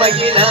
மகிழா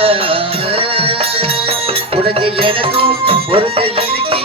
உனக்கு எனக்கும் பொருத்த இருக்கி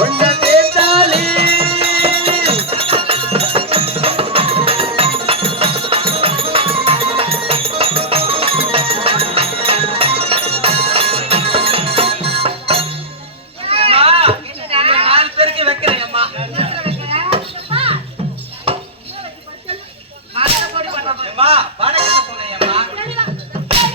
ஒன்ன சேர்ந்தாலே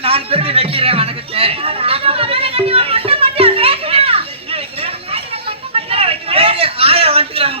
நாலு பேருக்கு வைக்கிறேன் வணக்கத்தை ஆயா வந்துக்கிறாங்க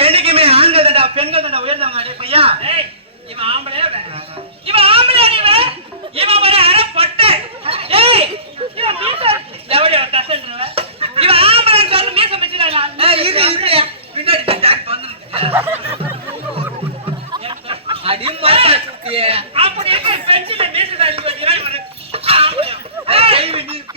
என்னைக்குமே ஆண்கள் தண்டா பெண்கள் தண்டா உயர்ந்தவங்க பையா இவன் ஆம்பளை இவன் ஆம்பளை இவன் ஒரு அரை பொட்டை இவன் ஆம்பளை சொல்லு மீச வச்சுட்டாங்க பின்னாடி அப்படி பெஞ்சில மீச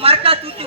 மரக்கா தூக்கி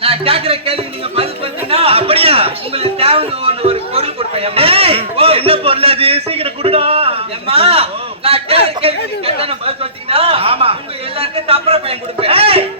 நான் கேக்குற கேள்வி நீங்க பதில் சொல்லிட்டீங்கன்னா அப்படியா உங்களுக்கு தேவையான ஒரு பொருள் கொடுப்பேன். என்ன பொருள் அது சீக்கிரம் கொடுடா. ஏம்மா நான் கேக்குற கேள்வி கேட்டா பதில் சொல்லிட்டீங்கன்னா ஆமா உங்க எல்லாருக்கும் தப்பற பையன் கொடுப்பேன்.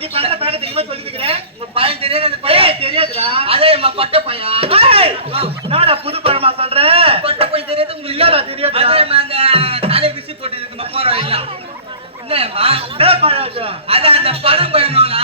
நீ பண்ற பையன் தெரியுமா சொல்லிக்கிறேன் உங்க பையன் தெரியாது அந்த பையன் தெரியாதுடா அதே அம்மா பட்ட பையன் என்னடா புது பழமா சொல்ற பட்ட பையன் தெரியாது உங்களுக்கு இல்லடா தெரியாது அதே அந்த தலை விசி போட்டு இருக்கு போற இல்ல என்னம்மா டே பழம் அதான் அந்த பழம் பையனோனா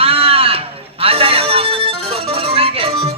அதான் அம்மா மூணு பேருக்கு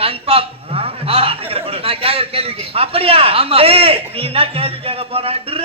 கன்ஃபார்ம் நான் கேக்குற கேள்விக்கு. அப்படியா? ஆமா. ஏய், நீ என்ன கேள்வி கேட்க போறன்ற?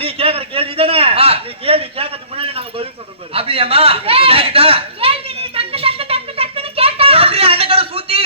நீ கேக்குற கேள்வி தானே? நீ கேள்வி கேட்கறதுக்கு முன்னாடி நாங்க பதில் சொல்றோம் பாரு. அப்படியாம்மா? கேக்குதா? கேள்வி நீ டக்கு டக்கு டக்கு டக்குன்னு கேட்டா சொல்றி அந்த கடை சூத்தி.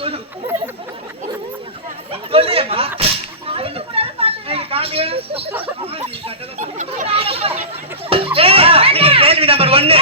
சொல்லு. சொல்லியம்மா. நீங்க காமி. ஏய், நீங்க கேள்வி நம்பர் 1.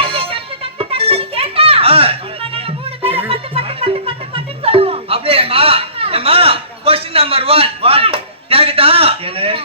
அப்படியேம்மா. ஏம்மா, கொஸ்டின் நம்பர் 1. கேக்குதா?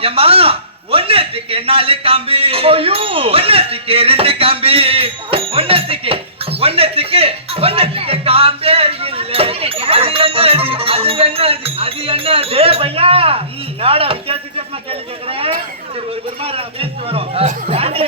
ஏம்மா, ஒன்னத்துக்கு 4 கம்பி. ஐயோ, ஒன்னத்துக்கு 2 கம்பி. ஒன்னத்துக்கு காம்பே இல்ல. அது என்னது? ஏய் பையா, நாடா வித்தியாசமா கேள்வி கேக்குறேன். சரி, ஒரு பெருமா பேசிட்டு வரோம். ஆண்டி,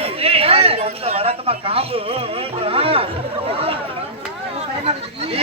இந்த வரத்தமா காம்பு.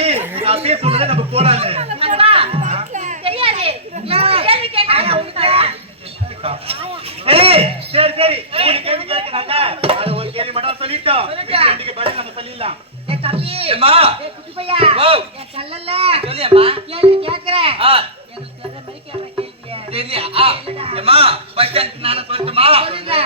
ஏய், நான் பேசுறத நம்ம போலாங்க. ஏய், சரி சரி, ஒரு கேள்வி கேக்குறாங்க. அது ஒரு கேள்வி மட்டும் சொல்லிட்டோம். ரெண்டுக்கு பதில் நம்ம சொல்லிடலாம். ஏம்மா, குட்டிப்பையா ஓ. சொல்லல சொல்லியம்மா. கேள்வி கேக்குறேன் ஆ, எனக்கு தெரியற மாதிரி கேக்குற கேள்விய தெரியலையா? ஏம்மா, ஃபர்ஸ்ட் நானே சொல்லட்டுமா?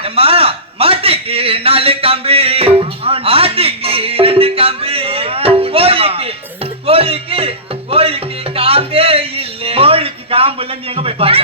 ஏம்மா, மாட்டுக்கு 4 கம்பி, ஆட்டுக்கு 2 கம்பி, கோழிக்கு காம்பே இல்ல. கோழிக்கு காம்பு இல்ல, நீ எங்க போய் பாக்க?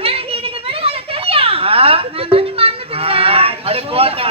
எனக்கு இதுக்கு முன்னால தெரியும் நான் வந்து மறந்துட்டேன் அட கோட்டா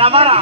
கமரா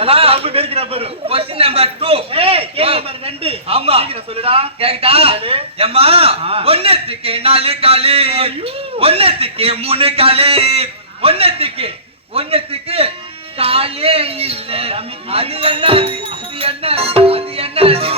ஏம்மா, காம்பு பெருக்கிற பாரு. Question number 2. ஏய், கேள்வி நம்பர் 2. ஆமா. சீக்கிரம் சொல்லுடா. கேக்குதா? ஏம்மா, ஒன்னத்துக்கு 4 காலு, ஒன்னத்துக்கு 3 காலு, ஒன்னத்துக்கு காலே இல்ல. அது என்னது?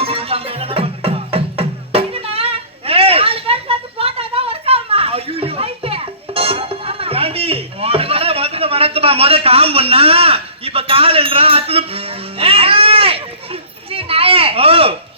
இதுனா ஏய், நாலு பேர் சேர்த்து போட்டாதான் ஒர்க் ஆகுமா ஐயோ. ரைட் ஏண்டி, இவனா வரத்துமா முத காம்புன்னா இப்ப கால்ன்றா அத்து. சீ நாயே ஓ,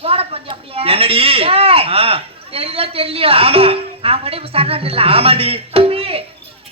போட பண்ணி அப்படியே என்னடி? ஏய். ஆ, தெரியுதோ தெரியலையோ ஆமா அவன் கூட இப்ப சரணம் ஆமாடி. தம்பி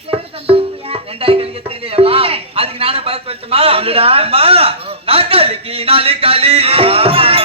சரி தம்பியா ரெண்டாயிரத்து தெரியலையாம்மா? அதுக்கு நானே பதில் சொல்லட்டுமா? சொல்லுடா. ஏம்மா, நாக்காளிக்கு 4 காலு,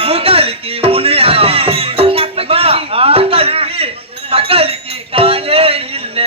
முக்காலிக்கு 3 ஆளு. ஏம்மா, தக்காளிக்கு காலே இல்ல.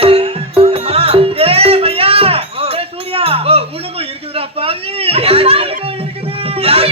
ஏம்மா, ஏய் பையா, ஓ. ஏய் சூர்யா, ஓ. உனக்கும் இருக்குதுடா பாவி. யாரு? உனக்கும் இருக்குது. யாரு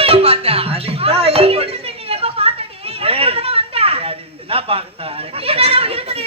எப்ப பார்த்தா? அதுக்கு தான் ஏற்படு. நீ எப்ப பார்த்தடி ஏய். எப்ப வந்தா அது என்ன பாக்குறா? நீ தான இருக்குது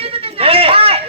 ஏய்.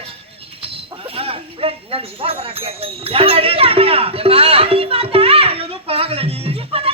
என்னடி சூர்யா? ஏம்மா, நீ பார்த்தா நான் எதுவும் பார்க்கலடி.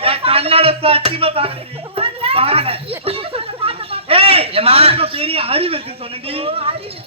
என் கண்ணால சத்தியமா பார்க்கலடி. பார்க்கல. ஏய், ஏம்மா. உனக்கு பெரிய அறிவு இருக்குன்னு சொன்னடி.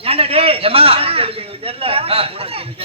ஏன்டா டேய்? ஏம்மா. எனக்கு தெரியல.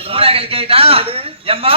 மூணாக்கள் கேட்டா? ஏம்மா,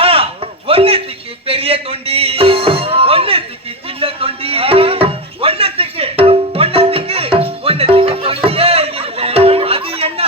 ஒன்னத்துக்கு பெரிய தொண்டி, ஒன்னத்துக்கு சின்ன தொண்டி, ஒன்னத்துக்கு தொண்டியே இல்ல. அது என்ன?